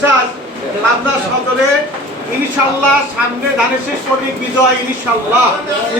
বিশ্বাস পাবনা সদরে ইনশাআল্লাহ সামনে ধানের শেষ প্রতীক বিজয় ইনশাআল্লাহ।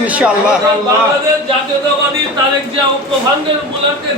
ইনশাআল্লাহ। বাংলাদেশ জাতীয়তাবাদী তারেক জিয়া উপভান্ডের উপলক্ষে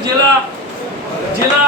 জেলা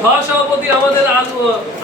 সহসভাপতি আমাদের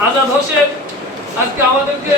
আজাদ হোসেন আজকে আমাদেরকে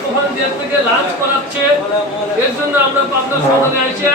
উপভান জেল থেকে লাঞ্চ করাচ্ছে। এর জন্য আমরা পাবনা সদরে এসে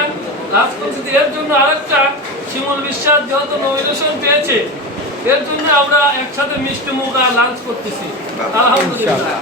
লাঞ্চ করছি। এর জন্য আরেকটা শিমুল বিশ্বাস যেহেতু নমিনেশন পেয়েছে, এর জন্য আমরা একসাথে মিষ্টি মুখ আর লাঞ্চ করতেছি। আলহামদুলিল্লাহ।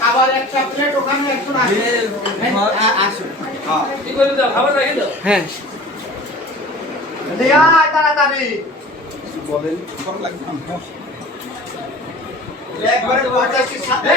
খাবার একটা প্লেট ওখানে একজন আসুন। কি করে দাও, খাবার রাখি দাও। হ্যাঁ দেয়া তাড়াতাড়ি বলেন একবারে পঁচাশি সাথে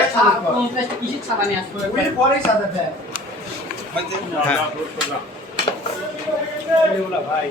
কিসের ছাতা নিয়ে আসবো? উনি পরেই সাথে দেয়। ভাই